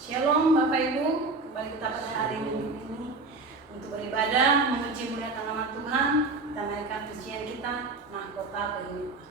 Shalom Bapak Ibu, kembali kita pada hari Minggu ini untuk beribadah, memuji muliakan nama Tuhan. Kita naikkan pujian kita, Mahkota Kehidupan.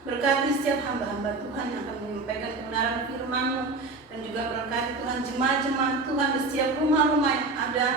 Berkati setiap hamba-hamba Tuhan yang akan menyampaikan kebenaran firman-Mu, dan juga berkati Tuhan jemaat-jemaat Tuhan di setiap rumah-rumah yang ada.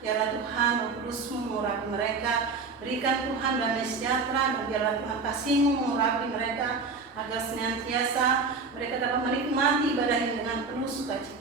Biarlah Tuhan Roh Kudus-Mu mengurapi mereka, berikan Tuhan damai sejahtera, dan biarlah Tuhan kasih-Mu mengurapi mereka agar senantiasa mereka dapat menikmati ibadah ini dengan penuh sukacita.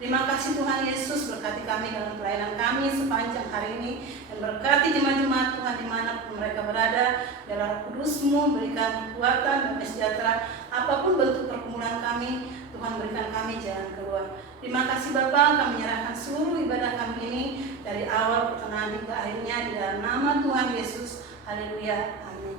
Terima kasih Tuhan Yesus, berkati kami dalam pelayanan kami sepanjang hari ini, dan berkati jemaat-jemaat Tuhan dimanapun mereka berada. Biarlah Kudus-Mu berikan kekuatan dan sejahtera apapun bentuk pergumulan kami, Tuhan berikan kami jalan keluar. Terima kasih Bapa, kami menyerahkan seluruh ibadah kami ini dari awal pertengahan hingga akhirnya di dalam nama Tuhan Yesus. Haleluya. Amin.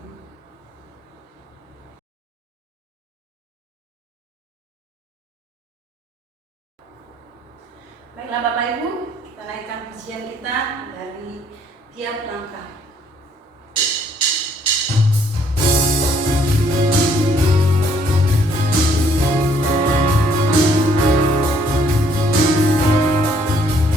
Baiklah Bapak Ibu, kita naikkan pujian kita dari tiap langkah.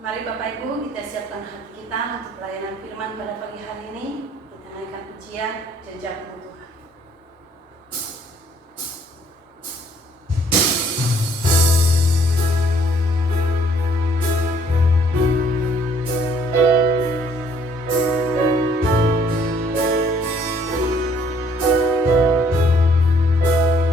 Mari Bapak Ibu, kita siapkan hati kita untuk pelayanan firman pada pagi hari ini. Kita naikkan pujian jejak Tuhan.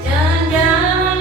Jangan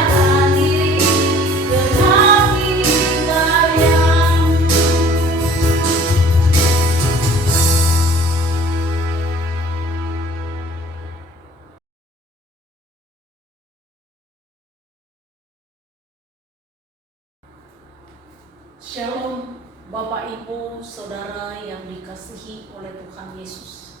Shalom Bapak Ibu Saudara yang dikasihi oleh Tuhan Yesus.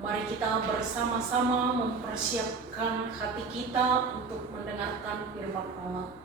Mari kita bersama-sama mempersiapkan hati kita untuk mendengarkan firman Allah.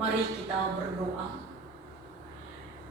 Mari kita berdoa.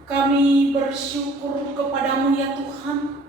Kami bersyukur kepadamu ya Tuhan,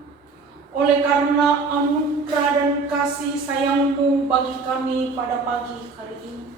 oleh karena anugerah dan kasih sayang-Mu bagi kami pada pagi hari ini.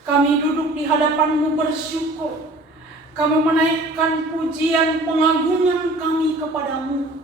Kami duduk di hadapan-Mu bersyukur. Kami menaikkan pujian pengagungan kami kepadamu.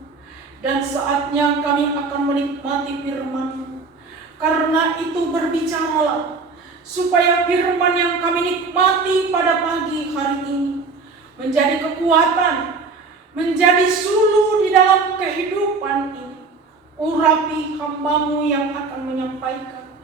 Dan saatnya kami akan menikmati firman-Mu. Karena itu berbicaralah, supaya firman yang kami nikmati pada pagi hari ini menjadi kekuatan, menjadi sulu di dalam kehidupan ini. Urapi hamba-Mu yang akan menyampaikan.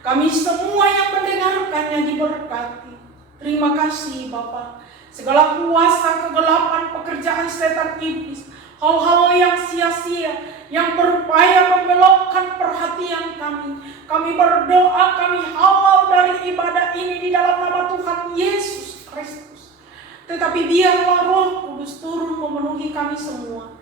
Kami semua yang mendengarkannya diberkati. Terima kasih Bapa. Segala kuasa kegelapan pekerjaan setan iblis, hal-hal yang sia-sia, yang berupaya membelokkan perhatian kami berdoa, kami halau dari ibadah ini di dalam nama Tuhan Yesus Kristus. Tetapi biarlah Roh Kudus turun memenuhi kami semua,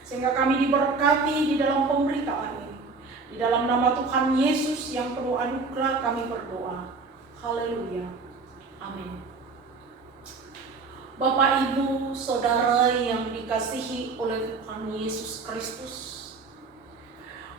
sehingga kami diberkati di dalam pemberitaan ini. Di dalam nama Tuhan Yesus yang penuh anugerah kami berdoa. Haleluya. Amin. Bapak, Ibu, Saudara yang dikasihi oleh Tuhan Yesus Kristus,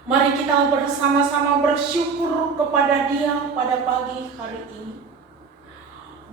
mari kita bersama-sama bersyukur kepada Dia pada pagi hari ini,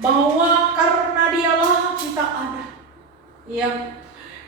bahwa karena Dialah kita ada. Ya,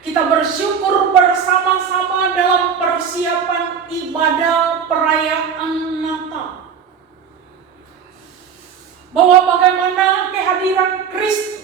kita bersyukur bersama-sama dalam persiapan ibadah perayaan Natal, bahwa bagaimana kehadiran Kristus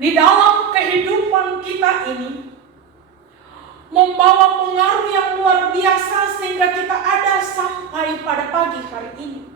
di dalam kehidupan kita ini membawa pengaruh yang luar biasa sehingga kita ada sampai pada pagi hari ini.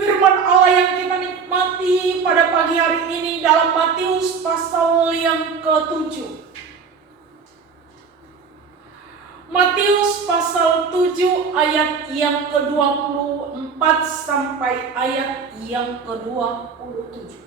Firman Allah yang kita nikmati pada pagi hari ini dalam Matius pasal yang ke-7. Matius pasal 7 ayat yang ke-24 sampai ayat yang ke-27.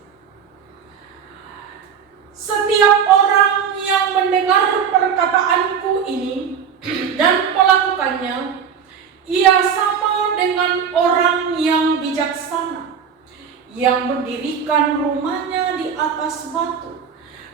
Setiap orang yang mendengar perkataanku ini dan melakukannya, ia sama dengan orang yang bijaksana, yang mendirikan rumahnya di atas batu.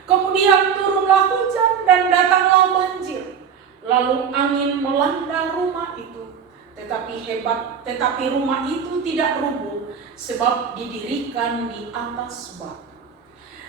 Kemudian turunlah hujan dan datanglah banjir, lalu angin melanda rumah itu. Tetapi rumah itu tidak rubuh, sebab didirikan di atas batu.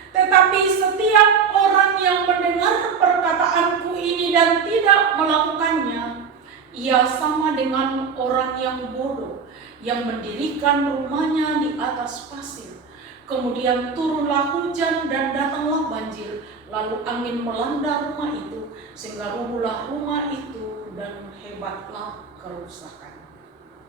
Tetapi setiap orang yang mendengar perkataanku ini dan tidak melakukannya, ia sama dengan orang yang bodoh, yang mendirikan rumahnya di atas pasir. Kemudian turunlah hujan dan datanglah banjir, lalu angin melanda rumah itu, sehingga rubuhlah rumah itu dan hebatlah kerusakan.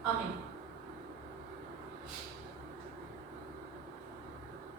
Amin.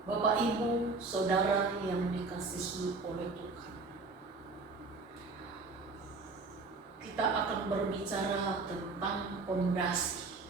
Bapak, Ibu, Saudara yang dikasihi oleh Tuhan, kita akan berbicara tentang pondasi.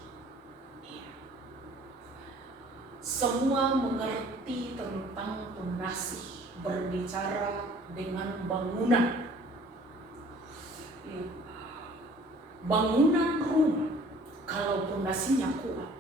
Semua mengerti tentang pondasi, berbicara dengan bangunan. Bangunan rumah, kalau pondasinya kuat,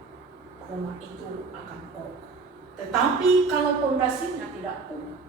rumah itu akan kokoh. Tetapi kalau pondasinya tidak kuat,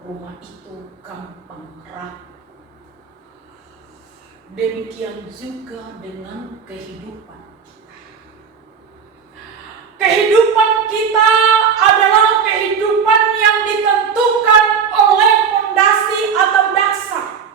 rumah itu gampang rapuh. Demikian juga dengan kehidupan kita. Kehidupan kita adalah kehidupan yang ditentukan oleh pondasi atau dasar.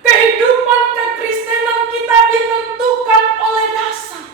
Kehidupan kekristenan kita ditentukan oleh dasar.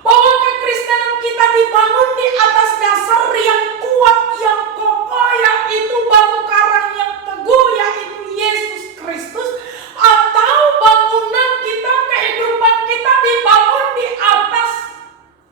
Bahwa kekristenan kita dibangun di atas dasar yang kuat, yang kokoh, yaitu batu karang yang teguh, yaitu Yesus Kristus. Atau bangunan kita, kehidupan kita dibangun di atas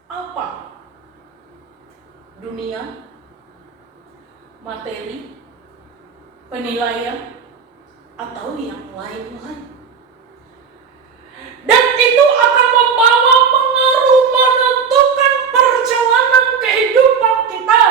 apa? Dunia, materi, penilaian, atau yang lain-lain. Dan itu akan membawa pengaruh menentukan perjalanan kehidupan kita.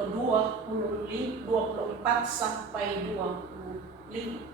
ke-24 sampai 25.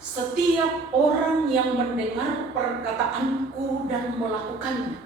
Setiap orang yang mendengar perkataanku dan melakukannya,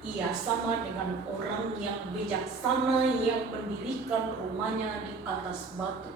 ia sama dengan orang yang bijaksana yang mendirikan rumahnya di atas batu.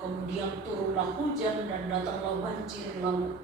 Kemudian turunlah hujan dan datanglah banjir, lalu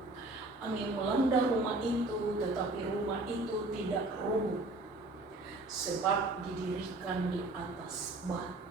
angin melanda rumah itu, tetapi rumah itu tidak runtuh, sebab didirikan di atas batu.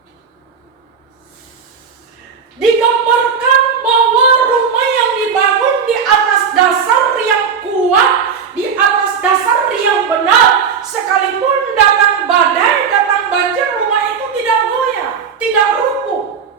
Digambarkan bahwa rumah yang dibangun di atas dasar yang kuat, di atas dasar yang benar, sekalipun datang badai, datang banjir, rumah itu tidak goyah, tidak runtuh.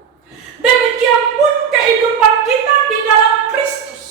Demikian pun kehidupan kita di dalam Kristus.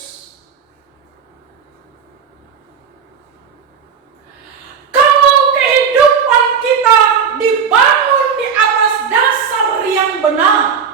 Kalau kehidupan kita dibangun di atas dasar yang benar,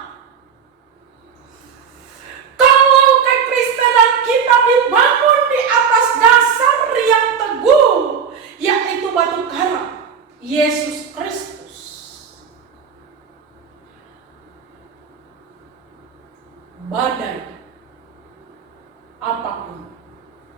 kalau kekristenan kita dibangun di atas dasar yang teguh, yaitu batu karang, Yesus Kristus, badai apapun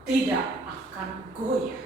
tidak akan goyah.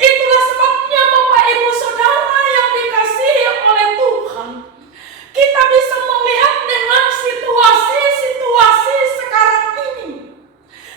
Itulah sebabnya Bapak Ibu Saudara yang dikasihi oleh Tuhan, kita bisa melihat dengan situasi-situasi sekarang ini,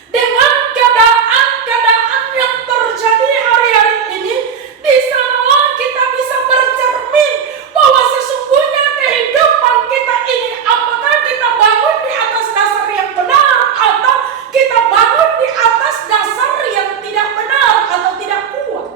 dengan keadaan-keadaan yang terjadi hari-hari ini. Di sanalah kita bisa bercermin bahwa sesungguhnya kehidupan kita ini, apakah kita bangun di atas dasar yang benar atau kita bangun di atas dasar yang tidak benar atau tidak kuat.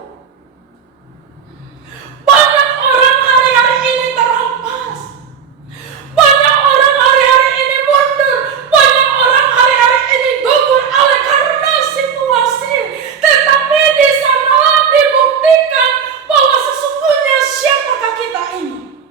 Banyak orang hari-hari ini terampas, banyak orang hari-hari ini mundur, banyak orang hari-hari ini gugur oleh karena situasi. Tetapi di sanalah dibuktikan bahwa sesungguhnya siapakah kita ini.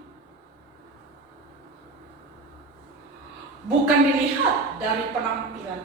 Bukan dilihat dari penampilan,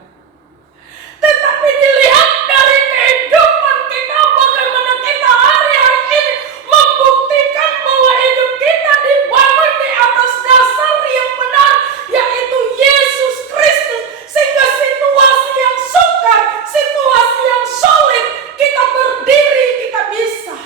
tetapi dilihat dari kehidupan kita, bagaimana kita hari-hari ini membuktikan bahwa hidup kita dibangun di atas dasar yang benar, yaitu Yesus Kristus. Sehingga situasi yang sukar, situasi yang sulit, kita berdiri, kita bisa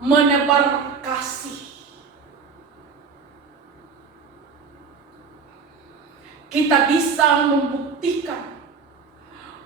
menebar kasih. Kita bisa membuktikan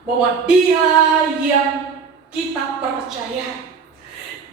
bahwa Dia yang kita percaya,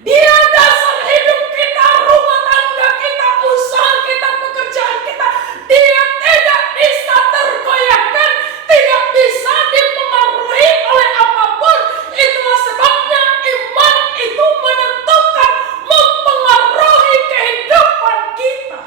Dia dasar hidup kita, rumah tangga kita, usaha kita, pekerjaan kita. Dia tidak bisa tergoyahkan, tidak bisa dipengaruhi oleh apapun. Itulah sebabnya iman itu menentukan, mempengaruhi kehidupan kita.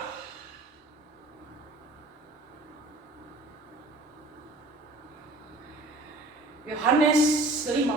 Yohanes 15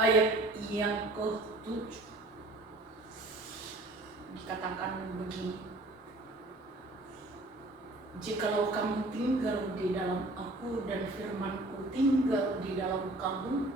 ayat yang ke-7 dikatakan begini, jikalau kamu tinggal di dalam aku dan firman-Ku tinggal di dalam kamu,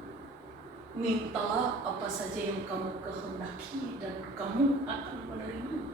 mintalah apa saja yang kamu kehendaki dan kamu akan menerima.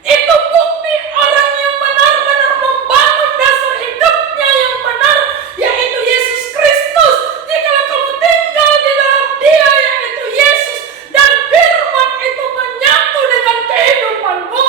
Itu bukti orang yang benar-benar membangun dasar hidupnya yang benar, yaitu Yesus Kristus. Jikalau kamu tinggal di dalam Dia, yaitu Yesus, dan firman itu menyatu dengan kehidupanmu,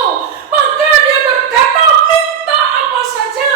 maka Dia berkata, minta apa saja.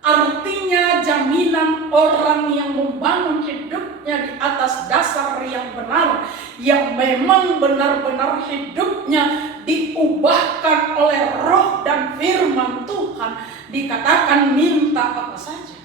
Artinya jaminan orang yang membangun hidupnya di atas dasar yang benar, yang memang benar-benar hidupnya diubahkan oleh roh dan firman Tuhan, dikatakan minta apa saja.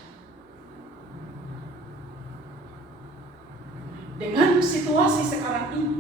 Dengan situasi sekarang ini,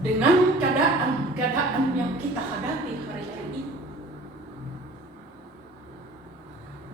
dengan keadaan yang kita hadapi hari-hari ini,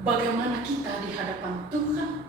bagaimana kita di hadapan Tuhan?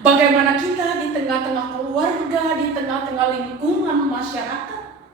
Bagaimana kita di tengah-tengah keluarga, di tengah-tengah lingkungan masyarakat?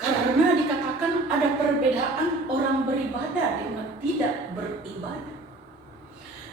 Karena dikatakan ada perbedaan orang beribadah dengan tidak beribadah.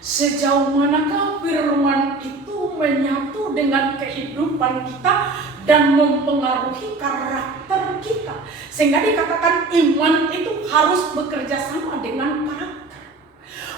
Sejauh manakah firman itu menyatu dengan kehidupan kita dan mempengaruhi karakter kita. Sehingga dikatakan iman itu harus bekerja sama dengan karakter.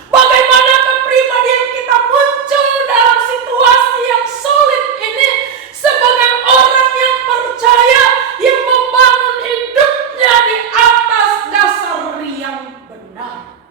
Bagaimana kepribadian kita muncul dalam situasi yang sulit ini sebagai orang yang percaya, yang membangun hidupnya di atas dasar yang benar,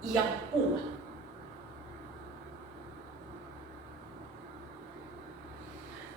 yang kuat.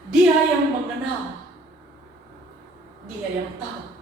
Dia yang mengenal, dia yang tahu,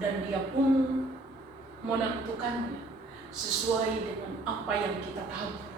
dan dia pun menentukannya sesuai dengan apa yang kita tabur.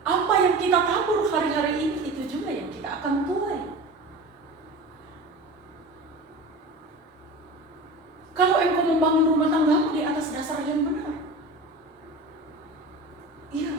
Apa yang kita tabur hari-hari ini, itu juga yang kita akan tuai. Kalau engkau membangun rumah tanggamu di atas dasar yang benar, iya,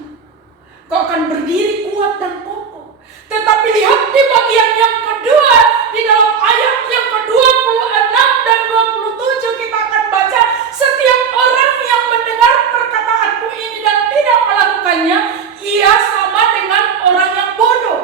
kau akan berdiri kuat dan kokoh. Tetapi lihat di bagian yang kedua, di dalam ayat yang ke-26 dan 27 kita akan baca, setiap orang yang mendengar perkataanku ini dan tidak melakukannya, ia sama dengan orang yang bodoh,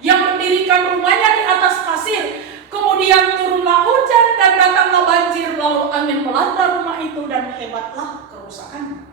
yang mendirikan rumahnya di atas pasir. Kemudian turunlah hujan dan datanglah banjir, lalu angin melanda rumah itu dan hebatlah kerusakannya.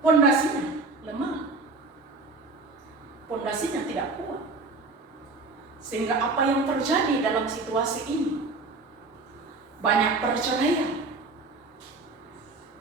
Pondasinya lemah, pondasinya tidak kuat. Sehingga apa yang terjadi dalam situasi ini? Banyak perceraian.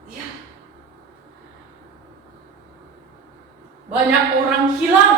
Ya. Banyak orang hilang.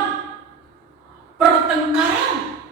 Pertengkaran.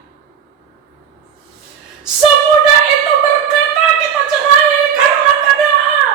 Semudah itu berkata kita cerai karena keadaan.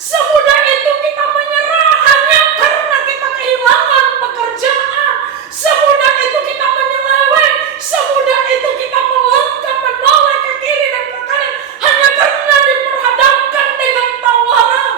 Semudah itu kita menyerah hanya karena kita kehilangan pekerjaan. Semudah itu kita menyeleweng. Semudah itu kita melangkah menoleh ke kiri dan ke kanan hanya karena diperhadapkan dengan tawaran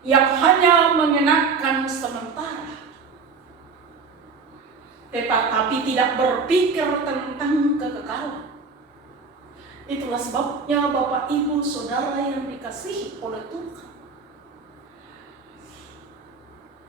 yang hanya mengenakan sementara, tetapi tidak berpikir tentang kekekalan. Itulah sebabnya Bapak, Ibu, Saudara yang dikasihi oleh Tuhan,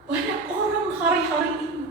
banyak orang hari-hari ini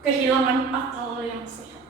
kehilangan akal yang sehat.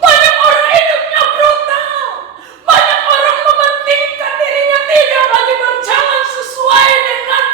Banyak orang hidupnya brutal. Banyak orang mementingkan dirinya, tidak lagi berjalan sesuai dengan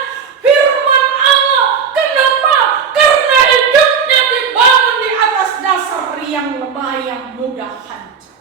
firman Allah. Kenapa? Karena hidupnya dibangun di atas dasar yang lemah, yang mudah hancur.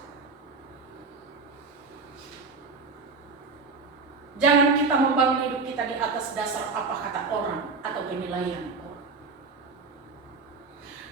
Jangan kita membangun hidup kita di atas dasar apa kata orang atau penilaian orang.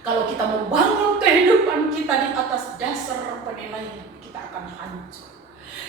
Kalau kita membangun kehidupan kita di atas dasar penilaian, kita akan hancur.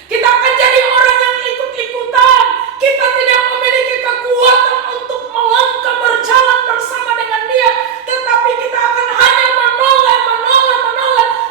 Kita akan jadi orang yang ikut-ikutan. Kita tidak memiliki kekuatan untuk melangkah berjalan bersama dengan Dia, tetapi kita akan hanya menoleh,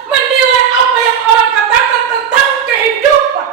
menilai apa yang orang katakan tentang kehidupan.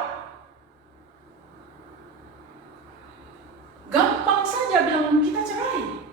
Gampang saja bilang kita cerai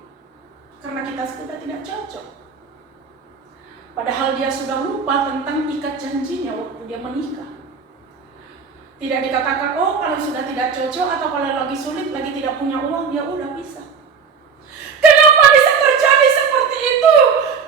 karena kita sudah tidak cocok. Padahal dia sudah lupa tentang ikat janjinya waktu dia menikah. Tidak dikatakan, oh kalau sudah tidak cocok atau kalau lagi sulit, lagi tidak punya uang, dia udah bisa. Kenapa bisa terjadi seperti itu?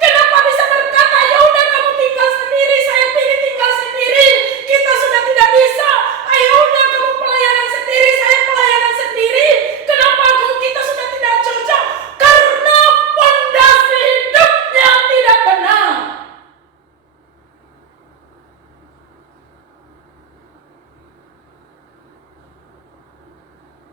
Kenapa bisa berkata, ya udah kamu tinggal sendiri, saya pilih tinggal sendiri. Kita sudah tidak bisa. Ayo udah kamu pelayanan sendiri, saya pelayanan sendiri. Kenapa kita sudah tidak cocok? Karena pondasi hidupnya tidak benar.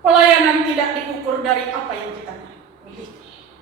Pelayanan tidak diukur dari apa yang kita miliki,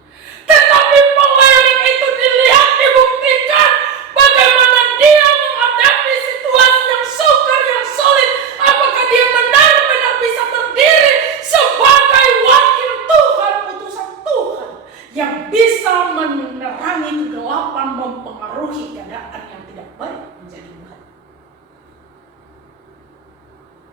tetapi pelayanan itu dilihat, dibuktikan bagaimana dia menghadapi situasi yang sukar, yang sulit. Apakah dia benar-benar bisa berdiri sebagai wakil Tuhan, utusan Tuhan, yang bisa menerangi kegelapan, mempengaruhi keadaan yang tidak baik menjadi baik.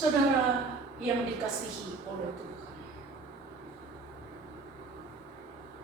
Saudara yang dikasihi oleh Tuhan,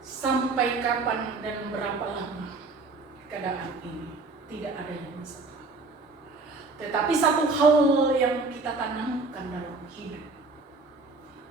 sampai kapan dan berapa lama keadaan ini? tidak ada yang bisa tahu. Tetapi satu hal yang kita tanamkan dalam hidup,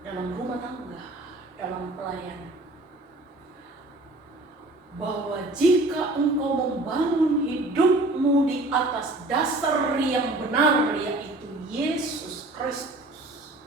dalam rumah tangga, dalam pelayanan, bahwa jika engkau membangun hidupmu di atas dasar yang benar, yaitu Yesus Kristus,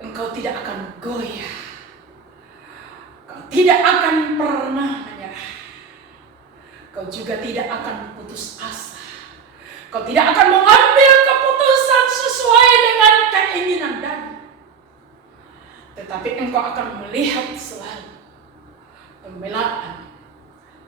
engkau tidak akan goyah, engkau tidak akan pernah menyerah, engkau juga tidak akan putus asa, engkau tidak akan mengambil keputusan sesuai dengan keinginan daging, tetapi engkau akan melihat selalu pembelaan,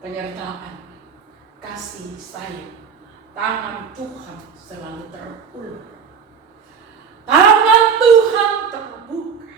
penyertaan, kasih sayang, tangan Tuhan selalu terulur, tangan Tuhan terbuka.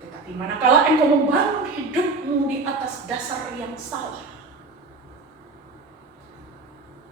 Tetapi manakala engkau membangun hidupmu di atas dasar yang salah,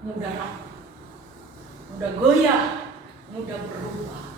mudah rapuh, mudah goyah, mudah berubah,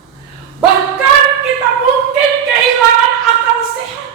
bahkan kita mungkin kehilangan akal sehat.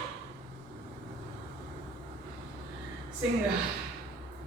Sehingga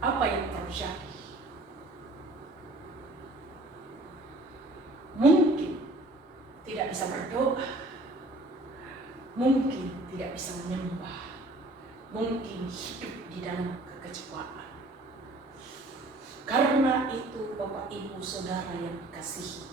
apa yang terjadi? Mungkin tidak bisa berdoa, mungkin tidak bisa menyembah, mungkin hidup di dalam kekecewaan. Karena itu Bapak Ibu Saudara yang dikasihi,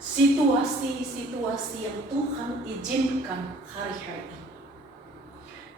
situasi-situasi yang Tuhan izinkan hari-hari ini,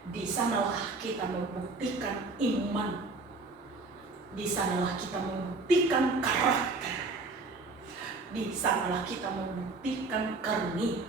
di sanalah kita membuktikan iman, di sanalah kita membuktikan karakter, di sanalah kita membuktikan karunia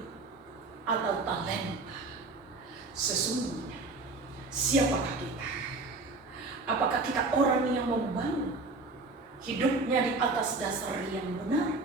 atau talenta. Sesungguhnya siapakah kita? Apakah kita orang yang membangun hidupnya di atas dasar yang benar,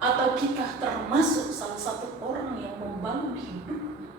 atau kita termasuk salah satu orang yang membangun hidupnya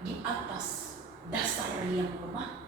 di atas dasar yang lemah?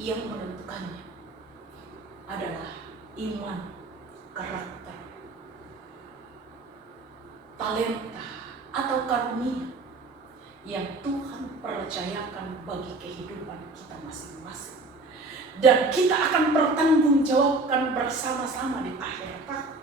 Yang menentukannya adalah iman, karakter, talenta, atau karunia yang Tuhan percayakan bagi kehidupan kita masing-masing. Dan kita akan bertanggungjawabkan bersama-sama di akhir tahun.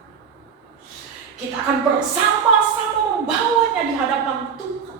Kita akan bersama-sama membawanya di hadapan Tuhan.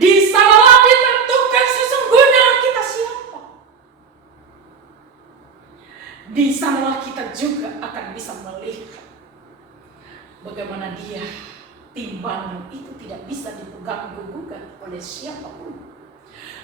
Di sanalah ditentukan sesungguhnya kita siapa. Di sanalah kita juga akan bisa melihat bagaimana dia timbangan itu tidak bisa dipegang-gugat oleh siapapun.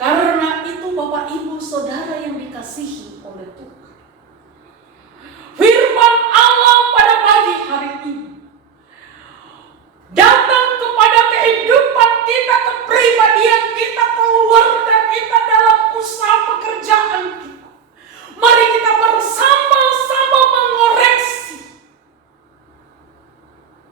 Karena itu Bapak Ibu Saudara yang dikasihi oleh Tuhan, firman Allah pada pagi hari ini datang kepada kehidupan kita, kepribadian kita, keluarga kita, dalam usaha pekerjaan kita. Mari kita bersama-sama mengoreksi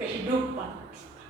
kehidupan kita.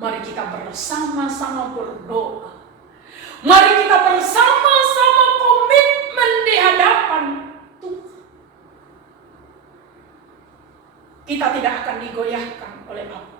Mari kita bersama-sama berdoa. Mari kita bersama-sama komitmen di hadapan Tuhan. Kita tidak akan digoyahkan oleh apa,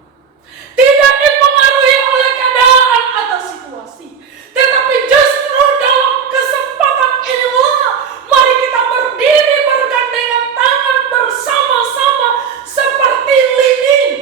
tidak dipengaruhi oleh keadaan atau situasi, tetapi justru dalam kesempatan inilah mari kita berdiri bergandengan tangan bersama-sama seperti lilin.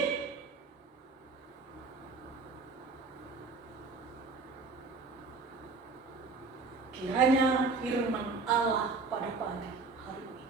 Kiranya firman Allah pada pagi hari ini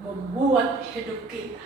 membuat hidup kita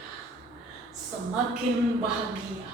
semakin bahagia,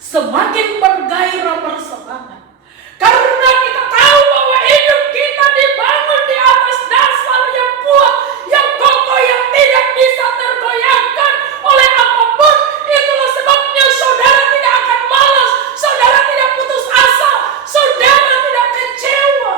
semakin bergairah, bersemangat. Karena kita tahu bahwa hidup kita dibangun di atas dasar yang kuat, yang kokoh, yang tidak bisa tergoyahkan oleh apapun. Itulah sebabnya saudara tidak akan malas, saudara tidak putus asa, saudara tidak kecewa.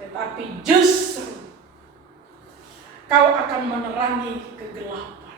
Tetapi justru kau akan menerangi kegelapan.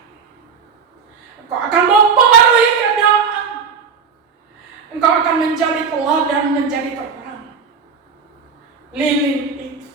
Engkau akan mempengaruhi keadaan. Engkau akan menjadi teladan, menjadi terang. Lilin itu,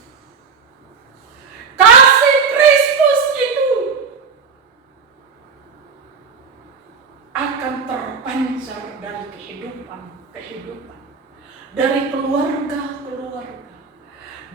kasih Kristus itu akan terpancar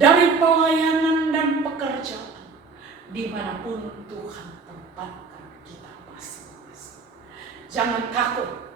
dari pelayanan dan pekerjaan, dimanapun Tuhan tempatkan kita masing-masing. Jangan takut,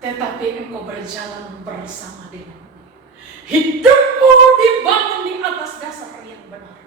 tetapi engkau berjalan bersama dengan Dia. Hidupmu dibangun di atas dasar yang benar.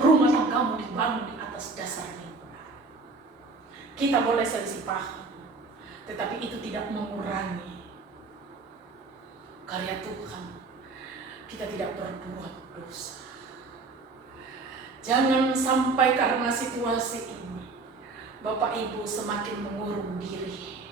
Rumah tanggamu dibangun di atas dasar yang benar. Kita boleh selisih paham, tetapi itu tidak mengurangi karya Tuhan. Kita tidak berbuat dosa. Jangan sampai karena situasi ini Bapak Ibu semakin mengurung diri,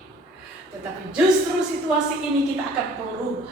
tetapi justru situasi ini kita akan keluar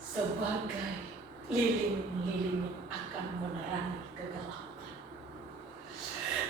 sebagai lilin-lilin yang akan menerangi kegelapan.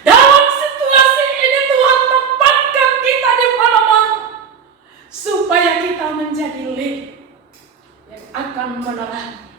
Dalam situasi ini Tuhan tempatkan kita di mana-mana supaya kita menjadi lilin yang akan menerangi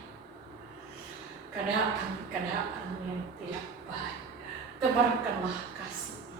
keadaan-keadaan yang tidak baik. Tebarkanlah kasih itu.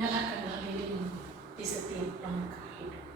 Nyalakanlah lilin di setiap langkah hidup.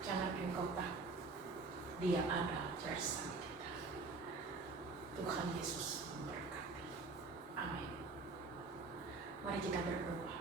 Jangan engkau takut. Dia ada bersama kita. Tuhan Yesus memberkati. Amin. Mari kita berdoa.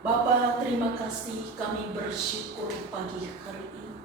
Bapa, terima kasih, kami bersyukur pagi hari ini.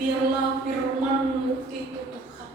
Biarlah firman-Mu itu Tuhan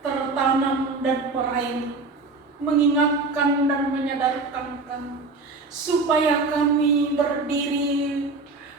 tertanam dan meraih, mengingatkan dan menyadarkan kami, supaya kami berdiri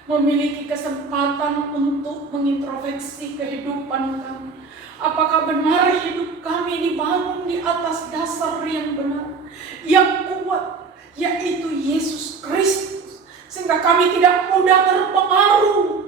memiliki kesempatan untuk mengintrospeksi kehidupan kami. Apakah benar hidup kami dibangun di atas dasar yang benar, yang kuat, yaitu Yesus Kristus, sehingga kami tidak mudah terpengaruh.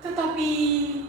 Tetapi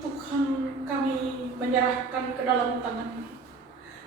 Tuhan, kami menyerahkan ke dalam Tangan-Mu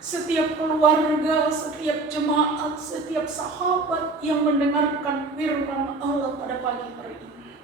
setiap keluarga, setiap jemaat, setiap sahabat yang mendengarkan firman Allah pada pagi hari ini.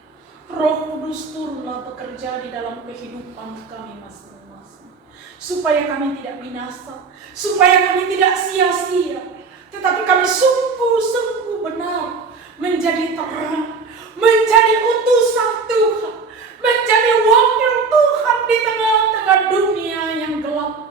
Roh Kudus turunlah bekerja di dalam kehidupan kami masing-masing, supaya kami tidak binasa, supaya kami tidak sia-sia, tetapi kami sungguh-sungguh benar menjadi terang, menjadi utusan Tuhan, menjadi wakil Tuhan di tengah-tengah dunia yang gelap.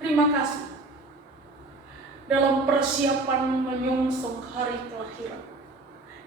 Terima kasih. Dalam persiapan menyongsong hari kelahiran,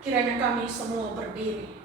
kiranya kami semua berdiri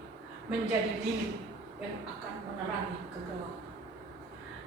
menjadi lilin yang akan menerangi kegelapan.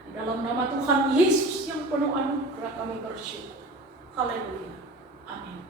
Di dalam nama Tuhan Yesus yang penuh anugerah kami bersyukur. Haleluya. Amin.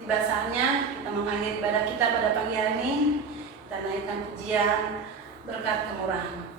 Tiba saatnya kita mengakhiri ibadah kita pada pagi hari ini. Kita naikkan pujian berkat kemurahan.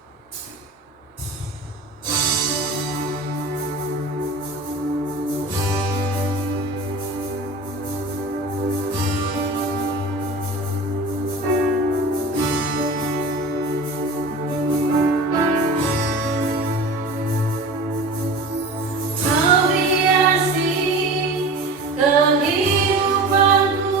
Kehidupanku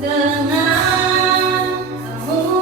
dengan kamu.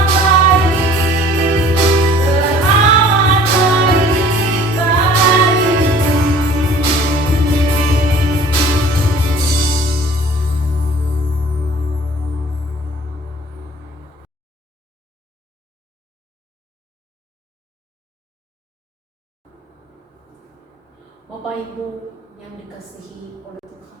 Bapak Ibu yang dikasihi oleh Tuhan,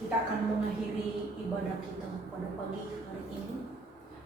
kita akan mengakhiri ibadah kita pada pagi hari ini.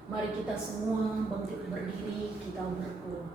Mari kita semua bangkit berdiri, kita berdoa.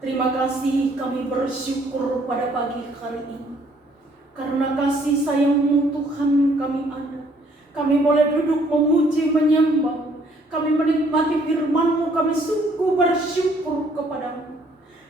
Terima kasih, kami bersyukur pada pagi hari ini. Karena kasih sayang-Mu Tuhan kami ada. Kami boleh duduk memuji, menyembah. Kami menikmati firman-Mu, kami sungguh bersyukur kepada-Mu.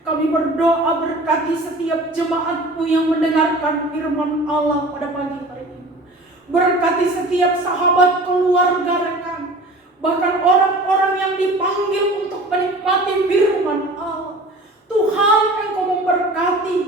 Kami berdoa berkati setiap jemaat-Mu yang mendengarkan firman Allah pada pagi hari ini. Berkati setiap sahabat, keluarga, rekan. Bahkan orang-orang yang dipanggil untuk menikmati firman Allah. Tuhan, Engkau memberkati.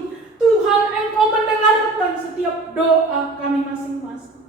Tuhan, Engkau mendengarkan setiap doa kami masing-masing.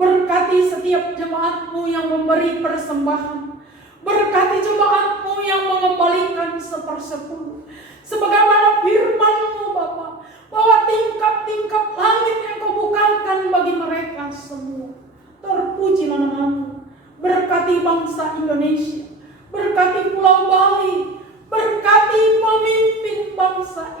Berkati setiap jemaat-Mu yang memberi persembahan. Berkati jemaat-Mu yang mengembalikan 1/10. Sebagaimana firman-Mu Bapa, bahwa tingkap-tingkap langit Engkau bukakan bagi mereka semua. Terpujilah nama-Mu. Berkati bangsa Indonesia. Berkati Pulau Bali. Berkati pemimpin bangsa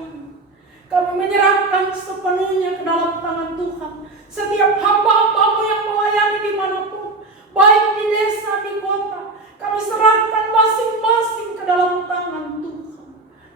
ini. Kami menyerahkan sepenuhnya ke dalam tangan Tuhan. Setiap hamba-hamba-Mu yang melayani dimanapun, baik di desa, di kota, kami serahkan masing-masing ke dalam tangan Tuhan.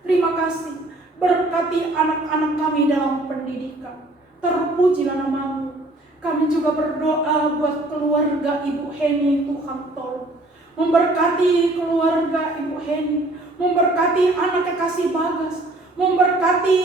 Terima kasih. Berkati anak-anak kami dalam pendidikan. Terpujilah nama-Mu. Kami juga berdoa buat keluarga Ibu Heni, Tuhan tolong. Memberkati keluarga Ibu Heni. Memberkati anak kekasih Bagas. Memberkati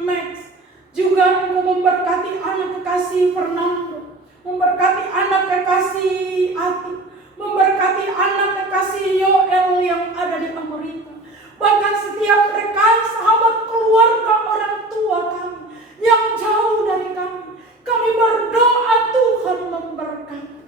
Max. Juga memberkati anak kekasih Fernando. Memberkati anak kekasih Ati. Memberkati anak kekasih Yoel yang ada di Amerika. Bahkan setiap rekan, sahabat, keluarga, orang tua kami yang jauh dari kami. Kami berdoa Tuhan memberkati.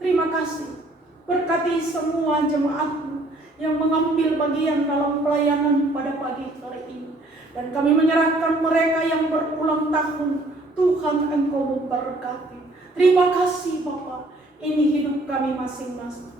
Terima kasih. Berkati semua jemaat-Mu yang mengambil bagian dalam pelayanan pada pagi hari ini. Dan kami menyerahkan mereka yang berulang tahun. Tuhan, Engkau memberkati. Terima kasih Bapak. Ini hidup kami masing-masing.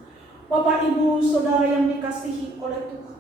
Bapak, Ibu, Saudara yang dikasihi oleh Tuhan.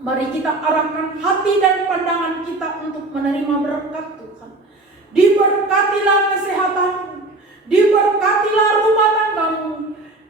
Mari kita arahkan hati dan pandangan kita untuk menerima berkat Tuhan. Diberkatilah kesehatan-Mu. Diberkatilah rumah tangga-Mu.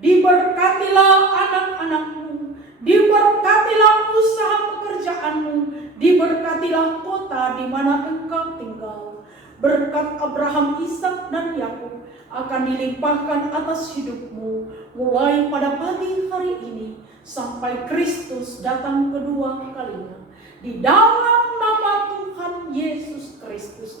Diberkatilah anak-anak-Mu. Diberkatilah usaha pekerjaan-Mu. Diberkatilah kota di mana Engkau tinggal. Berkat Abraham, Ishak, dan Yakub akan dilimpahkan atas hidup-Mu mulai pada pagi hari ini sampai Kristus datang kedua kalinya. Di dalam nama Tuhan Yesus Kristus,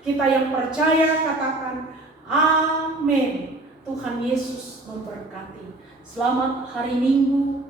kita yang percaya katakan amin. Tuhan Yesus memberkati. Selamat hari Minggu.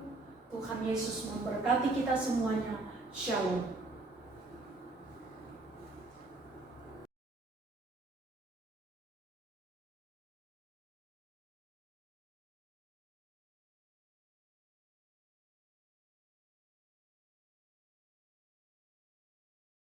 Tuhan Yesus memberkati kita semuanya. Shalom.